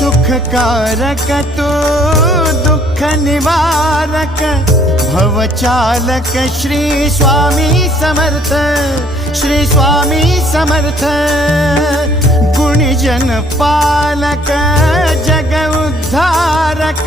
सुखकारक तू दुःख निवारक भवचालक श्री स्वामी समर्थ, श्री स्वामी समर्थ। गुणीजन पालक जग उद्धारक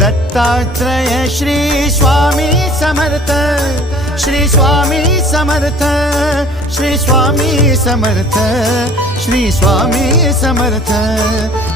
दत्तात्रेय श्री स्वामी समर्थ, श्री स्वामी समर्थ, श्री स्वामी समर्थ, श्री स्वामी समर्थ,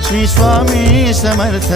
श्री स्वामी समर्थ,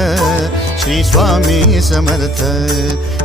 श्री स्वामी समर्थ,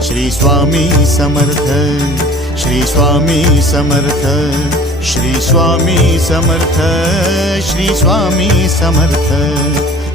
श्री स्वामी समर्थ, श्री स्वामी समर्थ, श्री स्वामी समर्थ, श्री स्वामी समर्थ,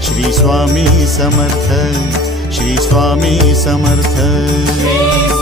श्री स्वामी समर्थ, श्री स्वामी समर्थ।